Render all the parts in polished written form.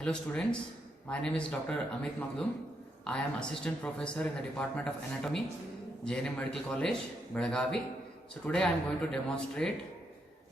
Hello students, my name is Dr. Amit Magdum. I am Assistant Professor in the Department of Anatomy, JNM Medical College, Belagavi. So today I am going to demonstrate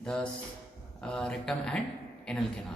the rectum and anal canal.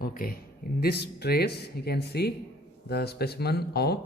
Okay, in this trace you can see the specimen of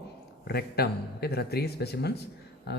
rectum. Okay, there are three specimens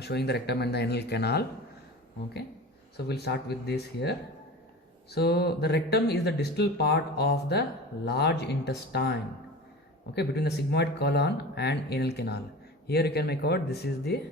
showing the rectum and the anal canal. Okay, so we'll start with this here. So the rectum is the distal part of the large intestine, okay, between the sigmoid colon and anal canal. Here you can make out this is the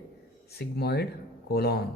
sigmoid colon,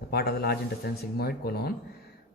the part of the large intestine, sigmoid colon,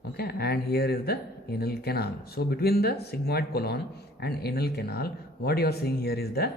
okay, and here is the anal canal. So between the sigmoid colon and anal canal, what you are seeing here is the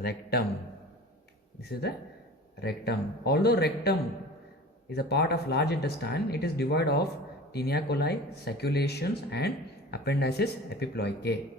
rectum. This is the rectum. Although rectum is a part of large intestine, it is devoid of tinea coli, sacculations and appendices epiploicae.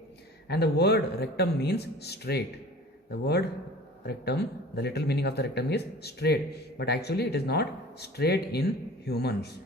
And the word rectum means straight. The word rectum, the literal meaning of the rectum is straight, but actually it is not straight in humans.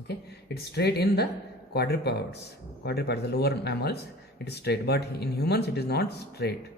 Okay, it's straight in the quadrupeds, the lower mammals, it is straight, but in humans it is not straight.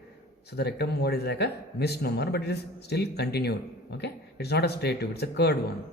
So the rectum word is like a misnomer, but it is still continued. Okay, it's not a straight tube, it's a curved one.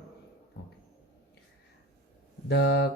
The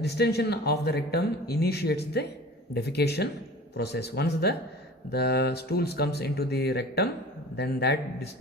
distension of the rectum initiates the defecation process. Once the stools comes into the rectum, then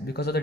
because of the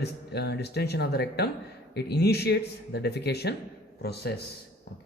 distension of the rectum, it initiates the defecation process. Okay.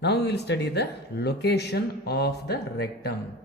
Now we will study the location of the rectum.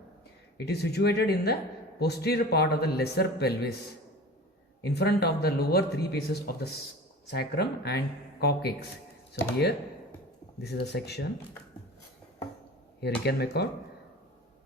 It is situated in the posterior part of the lesser pelvis, in front of the lower three pieces of the sacrum and coccyx. So here, this is a section. Here you can make out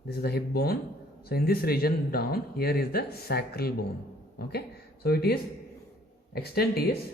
this is the hip bone. So in this region down here is the sacral bone. Okay, so it is extent is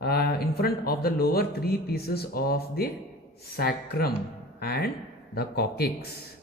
in front of the lower three pieces of the sacrum and the coccyx,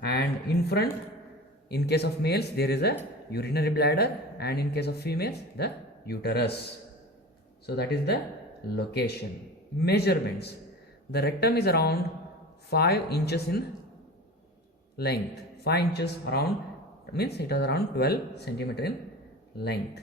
and in front, in case of males, there is a urinary bladder, and in case of females, the uterus. So that is the location. Measurements. The rectum is around 5 inches in length. 5 inches around means it is around 12 centimeter in length.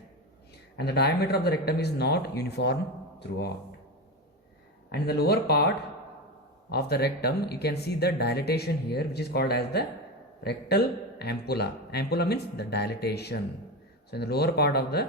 And the diameter of the rectum is not uniform throughout. And in the lower part of the rectum, you can see the dilatation here, which is called as the rectal ampulla. Ampulla means the dilatation. So in the lower part of the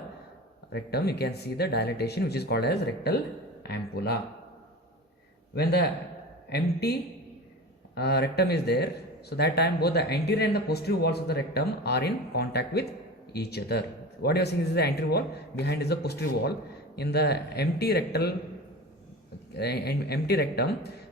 rectum, you can see the dilatation, which is called as rectal ampulla. When the empty rectum is there, so that time both the anterior and the posterior walls of the rectum are in contact with each other. What you are seeing is the anterior wall, behind is the posterior wall. In the empty rectum,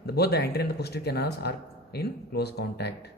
both the anterior and the posterior canals are in close contact.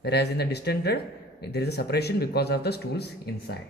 Whereas in the distended, there is a separation because of the stools inside.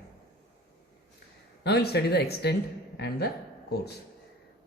Now we will study the extent and the course.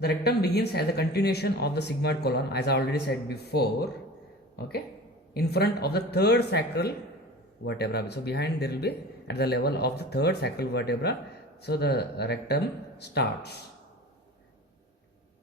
The rectum begins as a continuation of the sigmoid colon, as I already said before, okay, in front of the third sacral vertebra. So behind there will be at the level of the third sacral vertebra. So the rectum starts.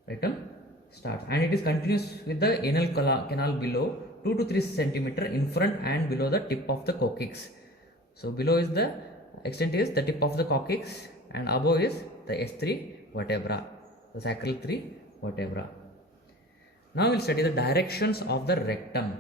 And it is continuous with the anal canal below 2 to 3 centimeter in front and below the tip of the coccyx. So below is the extent is the tip of the coccyx, and above is the S3 vertebra, the sacral 3 vertebra. Now we'll study the directions of the rectum.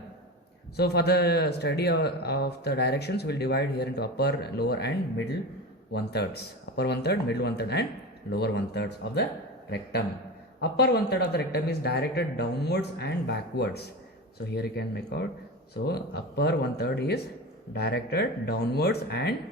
So for the study of the directions, we'll divide here into upper, lower and middle 1/3. Upper 1/3, middle 1/3 and lower 1/3 of the rectum. Upper 1/3 of the rectum is directed downwards and backwards. So here you can make out. So upper 1/3 is directed downwards and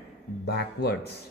backwards.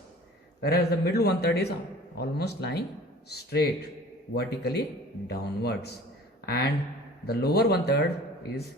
Whereas the middle 1/3 is almost lying straight vertically downwards, and the lower 1/3 is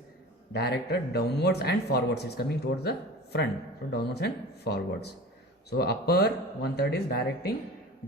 directed downwards and forwards. It's coming towards the front, so downwards and forwards. So upper 1/3 is directing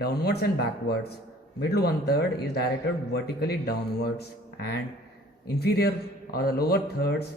downwards and backwards, middle 1/3 is directed vertically downwards, and inferior or the lower thirds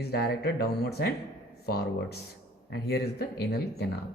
is directed downwards and forwards. And here is the anal canal.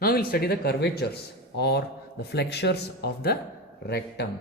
Now we will study the curvatures or the flexures of the rectum.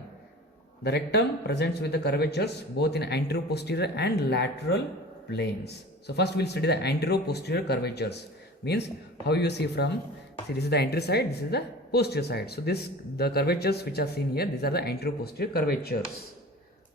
The rectum presents with the curvatures both in anterior, posterior and lateral planes. So first we'll study the antero-posterior curvatures. Means how you see from, see this is the anterior side, this is the posterior side. So the curvatures which are seen here, these are the antero-posterior curvatures.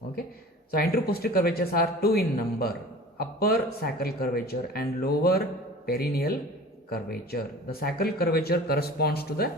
Okay. So antero-posterior curvatures are two in number: upper sacral curvature and lower perineal curvature. The sacral curvature corresponds to the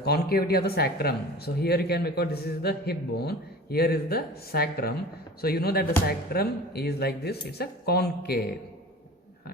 concavity of the sacrum. So here you can make out this is the hip bone, here is the sacrum. So you know that the sacrum is like this, it's a concave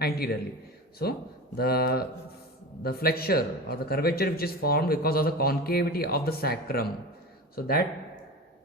anteriorly. So the flexure or the curvature which is formed because of the concavity of the sacrum, so that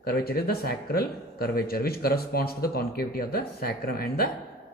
curvature is the sacral curvature, which corresponds to the concavity of the sacrum and the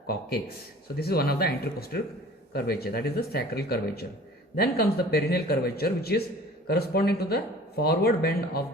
coccyx. So this is one of the anteroposterior curvature, that is the sacral curvature. Then comes the perineal curvature, which is corresponding to the forward bend of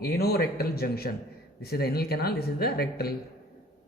anorectal junction. This is the anal canal, this is the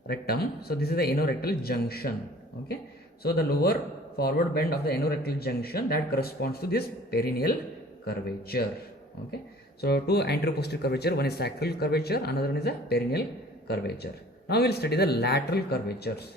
rectum. So this is the anorectal junction. Okay. So the lower forward bend of the anorectal junction, that corresponds to this perineal curvature. Okay. So two anteroposterior curvature, one is sacral curvature, another one is a perineal curvature. Now we will study the lateral curvatures.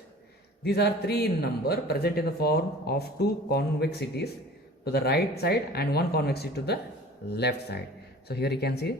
These are three in number, present in the form of two convexities to the right side and one convexity to the left side. So here you can see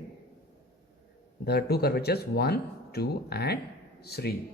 the two curvatures 1, 2 and 3.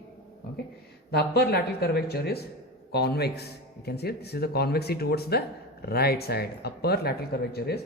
Okay. The upper lateral curvature is convex. You can see this is the convexity towards the right side. Upper lateral curvature is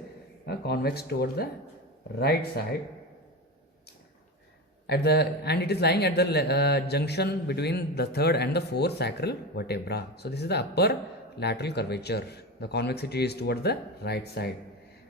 convex towards the right side and it is lying at the junction between the third and the fourth sacral vertebra. So this is the upper lateral curvature. The convexity is towards the right side,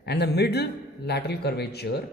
and the middle lateral curvature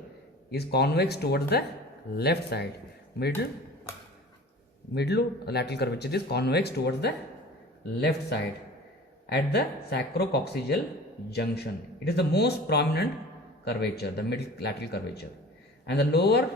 is convex towards the left side. Middle lateral curvature is convex towards the left side at the sacrococcygeal junction. It is the most prominent curvature, the middle lateral curvature, and the lower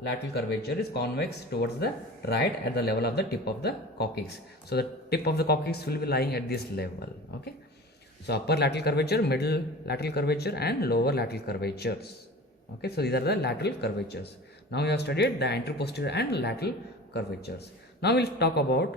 lateral curvature is convex towards the right at the level of the tip of the coccyx. So the tip of the coccyx will be lying at this level. Okay. So upper lateral curvature, middle lateral curvature and lower lateral curvatures. Okay. So these are the lateral curvatures. Now we have studied the anteroposterior and lateral curvatures. Now we will talk about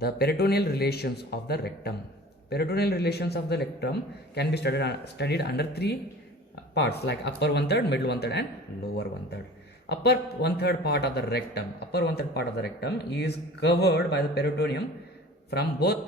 the peritoneal relations of the rectum. Peritoneal relations of the rectum can be studied under three parts, like upper 1/3, middle 1/3 and lower 1/3. Upper 1/3 part of the rectum is covered by the peritoneum from both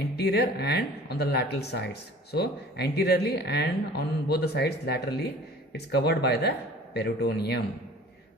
anterior and on the lateral sides. So anteriorly and on both the sides laterally, it's covered by the peritoneum.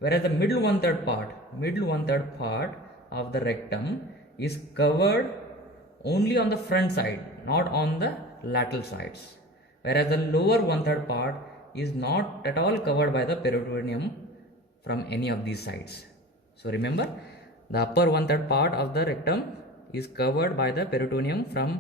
Whereas the middle 1/3 part of the rectum is covered only on the front side, not on the lateral sides. Whereas the lower 1/3 part is not at all covered by the peritoneum from any of these sides. So remember, the upper 1/3 part of the rectum is covered by the peritoneum from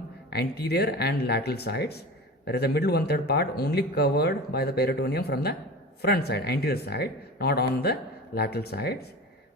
anterior and lateral sides, whereas the middle 1/3 part only covered by the peritoneum from the front side, anterior side, not on the lateral sides,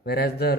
whereas the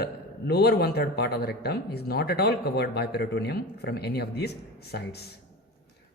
lower 1/3 part of the rectum is not at all covered by peritoneum from any of these sides.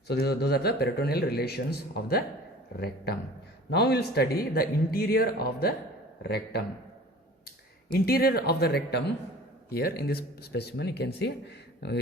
So those are the peritoneal relations of the rectum. Now we will study the interior of the rectum. Interior of the rectum, here in this specimen you can see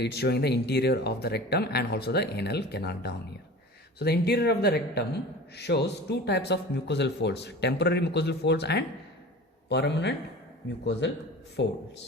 it's showing the interior of the rectum and also the anal canal down here. So the interior of the rectum shows two types of mucosal folds: temporary mucosal folds and permanent mucosal folds.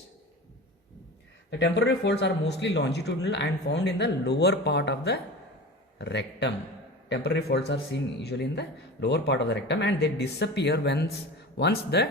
The temporary folds are mostly longitudinal and found in the lower part of the rectum. Temporary folds are seen usually in the lower part of the rectum and they disappear once the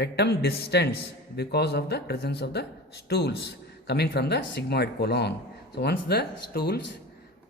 rectum distends because of the presence of the stools coming from the sigmoid colon. So once the stools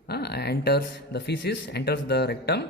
the feces enters the rectum,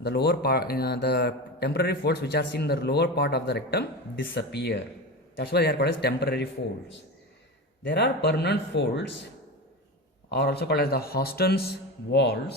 the lower part, the temporary folds which are seen in the lower part of the rectum disappear. That's why they are called as temporary folds. There are permanent folds, or also called as the Hoston's walls.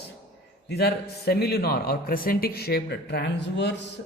These are semilunar or crescentic shaped transverse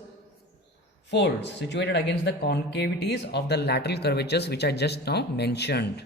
folds situated against the concavities of the lateral curvatures which I just now mentioned.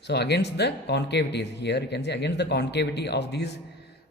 So against the concavities, here you can see against the concavity of these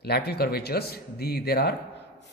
lateral curvatures, there are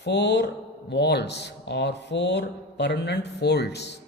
four walls or four permanent folds,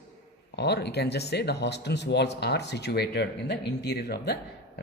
or you can just say the Hoston's walls are situated in the interior of the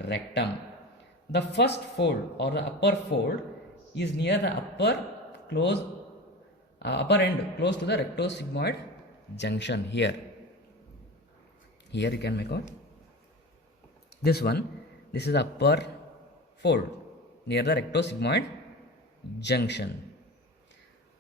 rectum. The first fold or the upper fold is near the upper end close to the rectosigmoid junction here. Here you can make out this one. This is the upper fold near the rectosigmoid junction.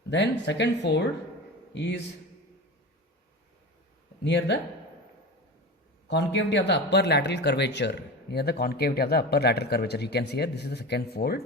Then second fold is near the concavity of the upper lateral curvature. Near the concavity of the upper lateral curvature. You can see here, this is the second fold.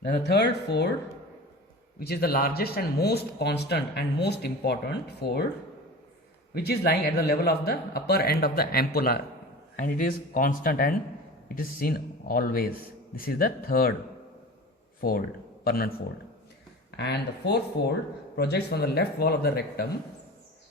Then the third fold, which is the largest and most constant and most important fold, which is lying at the level of the upper end of the ampulla, and it is constant and it is seen always. This is the third fold, permanent fold. And the fourth fold projects from the left wall of the rectum,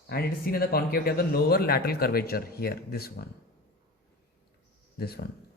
and it is seen in the concavity of the lower lateral curvature here, this one.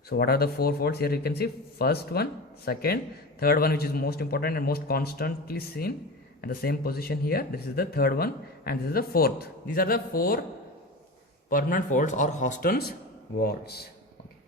So what are the four folds? Here you can see first one, second, third one, which is most important and most constantly seen at the same position here. This is the third one, and this is the fourth. These are the four permanent folds or Houston's walls. Okay.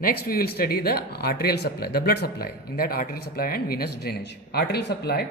Next we will study the arterial supply, the blood supply. In that, arterial supply and venous drainage. Arterial supply,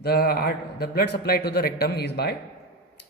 the blood supply to the rectum is by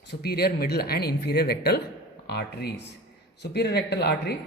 superior, middle and inferior rectal arteries. Superior rectal artery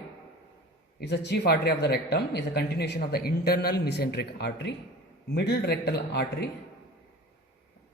is the chief artery of the rectum, is a continuation of the internal mesenteric artery. Middle rectal artery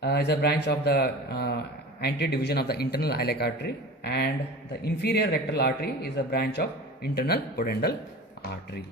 is a branch of the anterior division of the internal iliac artery, and the inferior rectal artery is a branch of internal pudendal artery.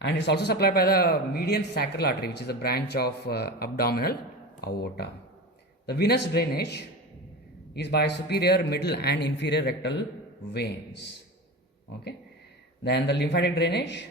And it's also supplied by the median sacral artery, which is a branch of abdominal aorta. The venous drainage is by superior, middle and inferior rectal veins. Okay. Then the lymphatic drainage,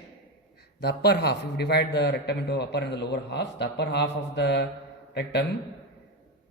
the upper half, if you divide the rectum into upper and the lower half, the upper half of the rectum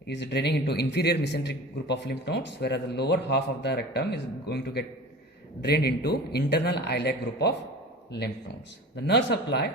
is draining into inferior mesenteric group of lymph nodes, whereas the lower half of the rectum is going to get drained into internal iliac group of lymph nodes. The nerve supply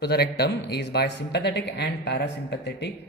to the rectum is by sympathetic and parasympathetic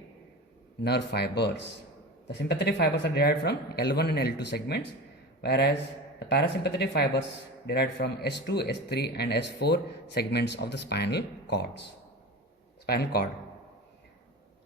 nerve fibers. The sympathetic fibers are derived from L1 and L2 segments, whereas the parasympathetic fibers derived from S2, S3 and S4 segments of the spinal cord.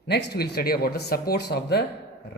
Next we will study about the supports of the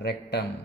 rectum.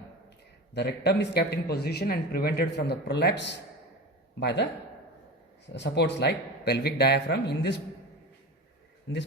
The rectum is kept in position and prevented from the prolapse by the supports like pelvic diaphragm. In this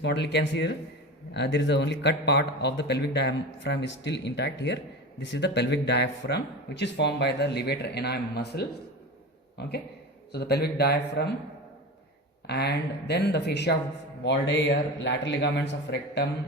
model you can see here, there is the only cut part of the pelvic diaphragm is still intact here. This is the pelvic diaphragm, which is formed by the levator ani muscle. Okay, so the pelvic diaphragm, and then the fascia of Waldeyer, lateral ligaments of rectum,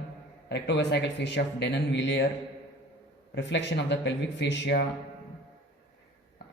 rectovesical fascia of Denonviller, reflection of the pelvic fascia,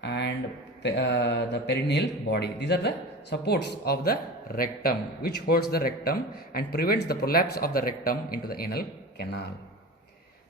and the perineal body. These are the supports of the rectum, which holds the rectum and prevents the prolapse of the rectum into the anal canal.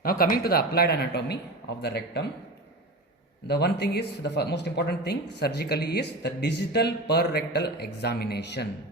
Now coming to the applied anatomy of the rectum, the one thing is, the most important thing surgically is the digital per-rectal examination.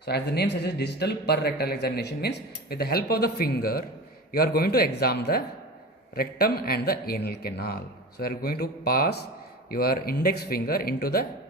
So as the name suggests, digital per-rectal examination means with the help of the finger you are going to examine the rectum and the anal canal. So you are going to pass your index finger into the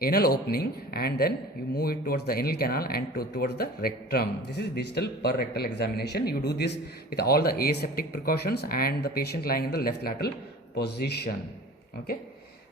anal opening, and then you move it towards the anal canal and towards the rectum. This is digital per-rectal examination. You do this with all the aseptic precautions and the patient lying in the left lateral position. Okay.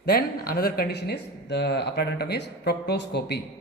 Then another condition is, the applied anatomy is proctoscopy.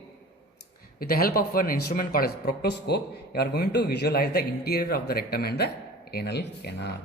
With the help of an instrument called as proctoscope, you are going to visualize the interior of the rectum and the anal canal.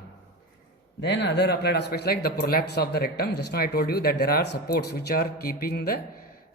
Then other applied aspects like the prolapse of the rectum. Just now I told you that there are supports which are keeping the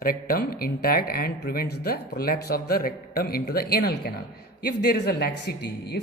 rectum intact and prevents the prolapse of the rectum into the anal canal. If there is a laxity,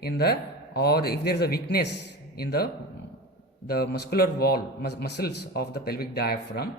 in the, or if there is a weakness in the muscular wall, muscles of the pelvic diaphragm,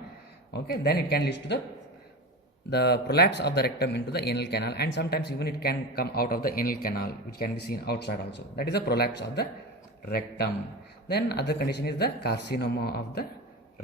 okay, then it can lead to the prolapse of the rectum into the anal canal, and sometimes even it can come out of the anal canal, which can be seen outside also. That is a prolapse of the rectum. Then other condition is the carcinoma of the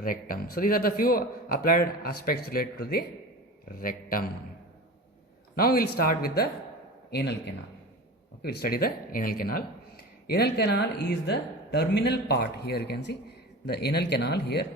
rectum. So these are the few applied aspects related to the rectum. Now we will start with the anal canal. Okay, we will study the anal canal. Anal canal is the terminal part. Here you can see the anal canal here.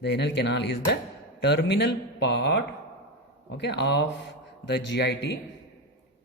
The anal canal is the terminal part, okay, of the GIT,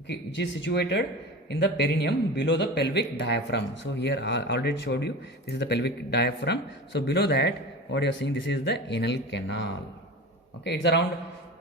okay, which is situated in the perineum below the pelvic diaphragm. So here I already showed you, this is the pelvic diaphragm. So below that, what you are seeing, this is the anal canal. Okay, it's around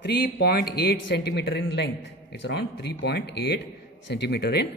3.8 centimeter in length. It's around 3.8 centimeter in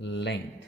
length.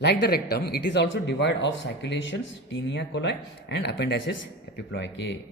Like the rectum, it is also divided of circulations, tinea coli and appendices epiploicae.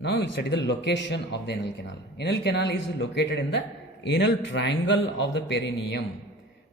Now we'll study the location of the anal canal. Anal canal is located in the anal triangle of the perineum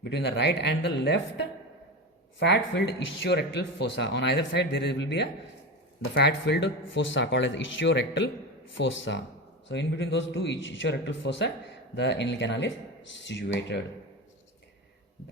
between the right and the left fat-filled ischiorectal fossa. On either side there will be the fat-filled fossa called as ischiorectal fossa. So in between those two ischiorectal fossa, the anal canal is situated.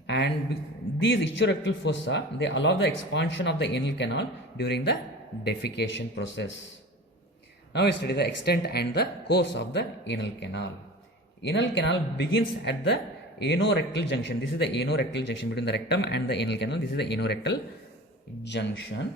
And these ischiorectal fossa, they allow the expansion of the anal canal during the defecation process. Now we study the extent and the course of the anal canal. Anal canal begins at the anorectal junction. This is the anorectal junction between the rectum and the anal canal. This is the anorectal junction,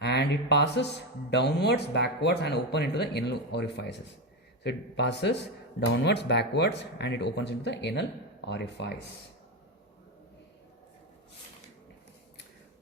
and it passes downwards, backwards, and open into the anal orifices. So it passes downwards, backwards, and it opens into the anal orifice.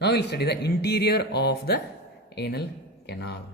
Now we'll study the interior of the anal canal.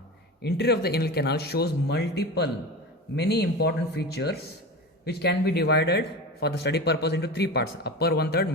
Interior of the anal canal shows many important features which can be divided for the study purpose into three parts: upper 1/3,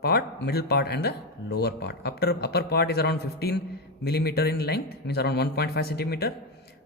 part, middle part, and the lower part. Upper part is around 15 millimeter in length, means around 1.5 centimeter.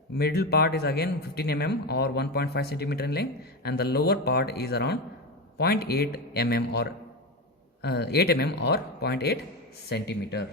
Middle part is again 15 mm or 1.5 centimeter in length, and the lower part is around 0.8 mm or 8 mm or 0.8 centimeter.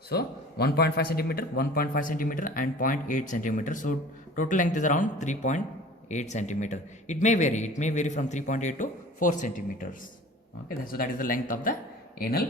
So 1.5 centimeter, 1.5 centimeter, and 0.8 centimeter. So total length is around 3.8 centimeter. It may vary from 3.8 to 4 centimeters. Okay, so that is the length of the anal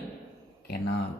canal.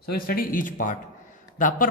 So we'll study each part. The upper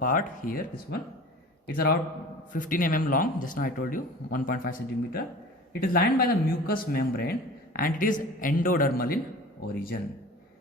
part here, this one, it's around 15 mm long. Just now I told you 1.5 centimeter. It is lined by the mucous membrane, and it is endodermal in origin.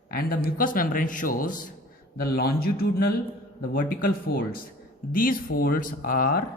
And the mucous membrane shows the longitudinal, the vertical folds. These folds are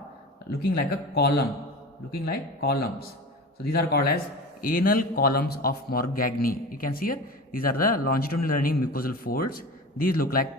looking like a column, looking like columns. So these are called as anal columns of Morgagni. You can see here, these are the longitudinal running mucosal folds. These look like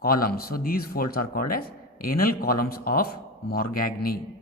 columns. So these folds are called as anal columns of Morgagni.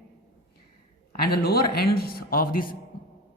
And the lower ends of these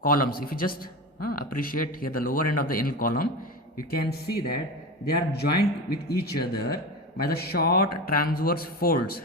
columns, if you just appreciate here the lower end of the anal column, you can see that they are joined with each other by the short transverse folds,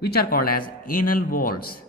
which are called as anal walls.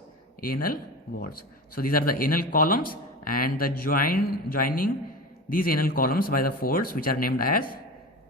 So these are the anal columns, and the joining these anal columns by the folds, which are named as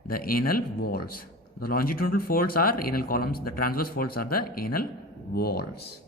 the anal walls. The longitudinal folds are anal columns, the transverse folds are the anal walls.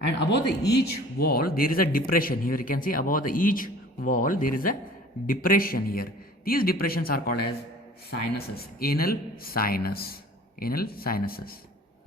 And above each wall there is a depression. Here you can see above each wall there is a depression here. These depressions are called as sinuses, anal sinuses.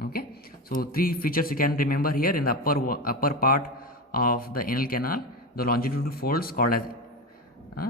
Okay, so three features you can remember here. In the upper part of the anal canal, the longitudinal folds called as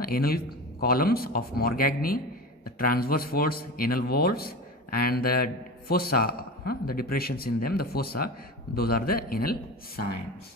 anal columns of Morgagni, the transverse folds anal walls, and the fossa, the depressions in them, the fossa, those are the anal sinus.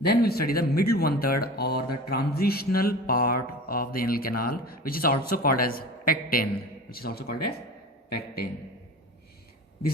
Then we'll study the middle 1/3 or the transitional part of the anal canal, which is also called as pecten. This is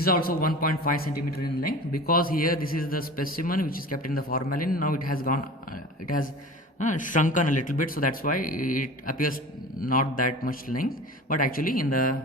also 1.5 centimeter in length, because here this is the specimen which is kept in the formalin. Now it has shrunken a little bit, so that's why it appears not that much length, but actually in the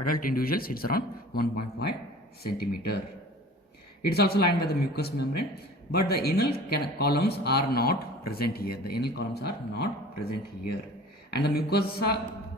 adult individuals it's around 1.5 centimeter. It is also lined by the mucous membrane, but the anal columns are not present here. And the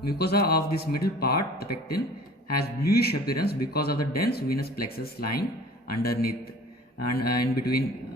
mucosa of this middle part, the pecten, has bluish appearance because of the dense venous plexus lying underneath and in between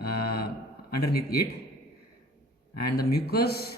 underneath it. And the mucosa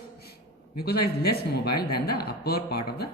is less mobile than the upper part of the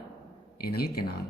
anal canal,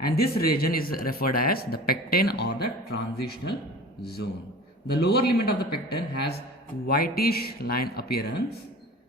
and this region is referred as the pecten or the transitional zone. The lower limit of the pecten has whitish line appearance,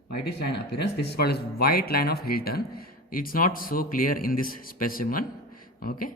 whitish line appearance. This is called as white line of Hilton. It's not so clear in this specimen. Okay,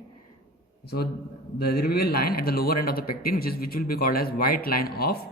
so there will be a line at the lower end of the pectin, which will be called as white line of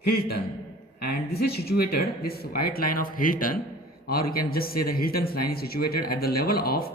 Hilton, and this is situated, this white line of Hilton, or you can just say the Hilton's line, is situated at the level of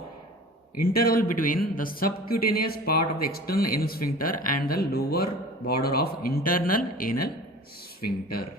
interval between the subcutaneous part of the external anal sphincter and the lower border of internal anal sphincter.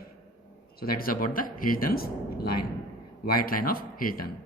So that is about the Hilton's line, white line of Hilton.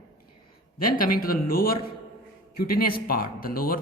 Then coming to the lower cutaneous part, the lower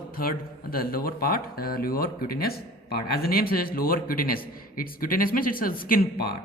cutaneous part. As the name says, lower cutaneous. It's cutaneous means it's a skin part.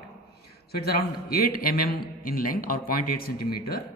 So it's around 8 mm in length or 0.8 centimeter.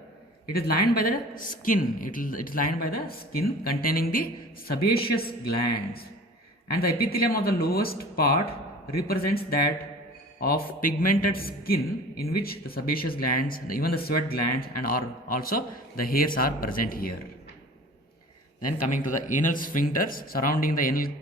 It is lined by the skin. It's lined by the skin containing the sebaceous glands, and the epithelium of the lowest part represents that of pigmented skin in which the sebaceous glands, even the sweat glands, and also the hairs are present here. Then coming to the anal sphincters surrounding the anal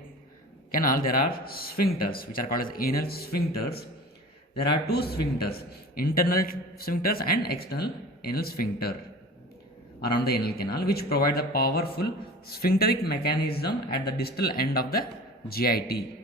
canal, there are sphincters which are called as anal sphincters. There are two sphincters, internal sphincters and external anal sphincter around the anal canal, which provide a powerful sphincteric mechanism at the distal end of the GIT.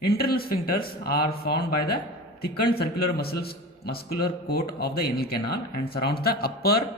Internal sphincters are formed by the thickened circular muscular coat of the anal canal and surrounds the upper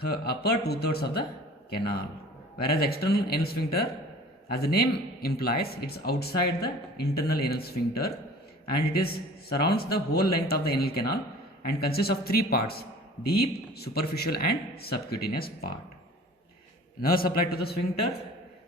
2/3 of the canal, whereas external anal sphincter, as the name implies, it's outside the internal anal sphincter, and it surrounds the whole length of the anal canal and consists of three parts: deep, superficial and subcutaneous part. Nerve supplied to the sphincter.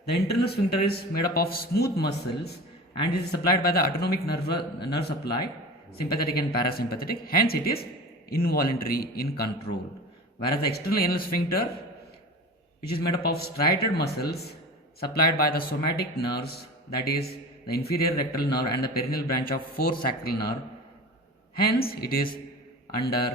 The internal sphincter is made up of smooth muscles and is supplied by the autonomic nerve supply, sympathetic and parasympathetic. Hence it is involuntary in control. Whereas the external anal sphincter, which is made up of striated muscles supplied by the somatic nerves, that is the inferior rectal nerve and the perineal branch of fourth sacral nerve. Hence it is under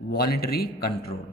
voluntary control.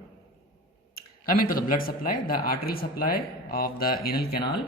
Coming to the blood supply, the arterial supply of the anal canal.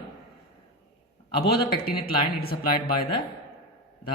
Above the pectinate line, it is supplied by the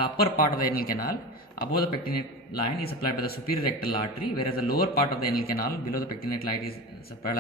upper part of the anal canal. Above the pectinate line is supplied by the superior rectal artery, whereas the lower part of the anal canal below the pectinate line is supplied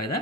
by the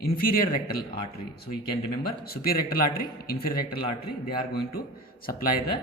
inferior rectal artery. So you can remember superior rectal artery, inferior rectal artery, they are going to supply the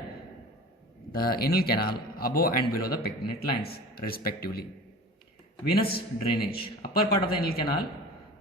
anal canal above and below the pectinate lines respectively. Venous drainage. Upper part of the anal canal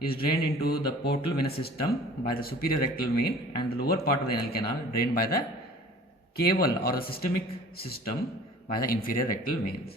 is drained into the portal venous system by the superior rectal vein, and the lower part of the anal canal drained by the caval or the systemic system by the inferior rectal veins.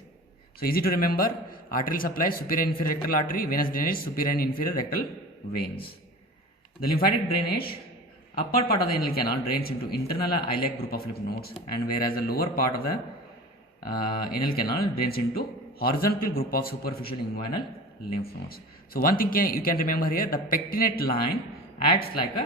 So easy to remember: arterial supply, superior and inferior rectal artery; venous drainage, superior and inferior rectal veins. The lymphatic drainage. Upper part of the anal canal drains into internal iliac group of lymph nodes, and whereas the lower part of the anal canal drains into horizontal group of superficial inguinal lymph nodes. So one thing you can remember here: the pectinate line acts like a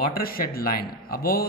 watershed line. Above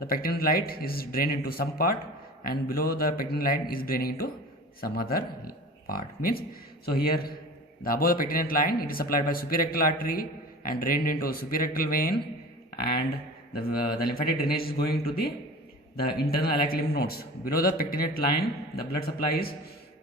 the pectinate line is drained into some part, and below the pectinate line is draining into some other part. Means, so here the above the pectinate line, it is supplied by superior rectal artery and drained into superior rectal vein, and the lymphatic drainage is going to the internal iliac lymph nodes. Below the pectinate line, the blood supply is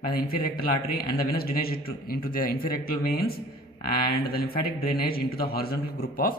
by the inferior rectal artery and the venous drainage into the inferior rectal veins, and the lymphatic drainage into the horizontal group of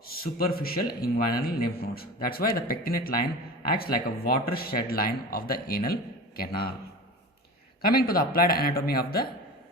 superficial inguinal lymph nodes. That's why the pectinate line acts like a watershed line of the anal canal. Coming to the applied anatomy of the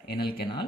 anal canal,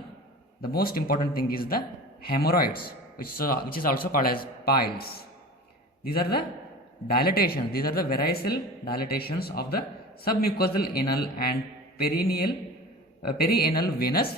the most important thing is the hemorrhoids, which is also called as piles. These are the dilatations, these are the variceal dilatations of the submucosal anal and perianal venous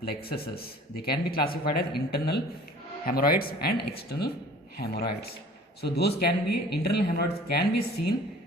plexuses. They can be classified as internal hemorrhoids and external hemorrhoids. So those internal hemorrhoids can be seen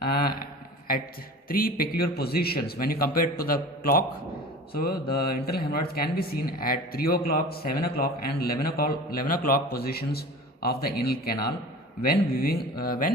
at three peculiar positions when you compare it to the clock. So the internal hemorrhoids can be seen at 3 o'clock, 7 o'clock and 11 o'clock positions of the anal canal when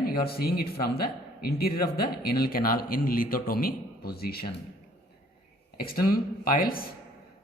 you are seeing it from the interior of the anal canal in lithotomy position. External piles,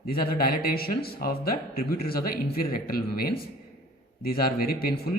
these are the dilatations of the tributaries of the inferior rectal veins. These are very painful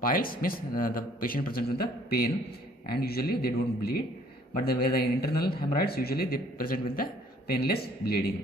piles, means the patient presents with the pain, and usually they don't bleed. but where the internal hemorrhoids usually they present with the painless bleeding.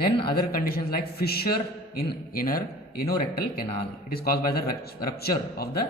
Then other conditions like fissure in inner anorectal canal. It is caused by the rupture of the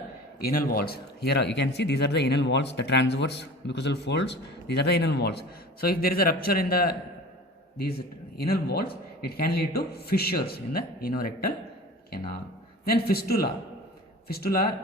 anal walls. Here you can see these are the anal walls, the transverse mucosal folds. These are the anal walls. So if there is a rupture in these anal walls, it can lead to fissures in the anorectal canal. Then fistula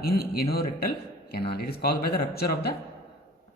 in anorectal canal. It is caused by the rupture of the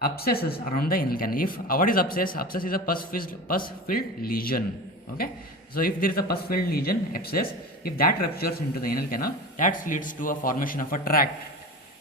abscesses around the anal canal. What is abscess? Abscess is a pus-filled lesion. Okay. So if there is a pus-filled lesion, abscess, if that ruptures into the anal canal, that leads to a formation of a tract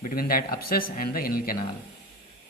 between that abscess and the anal canal.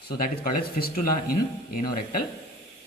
So that is called as fistula in anorectal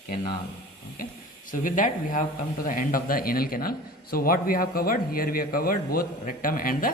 canal. Okay. So with that we have come to the end of the anal canal. So what we have covered here, we have covered both rectum and the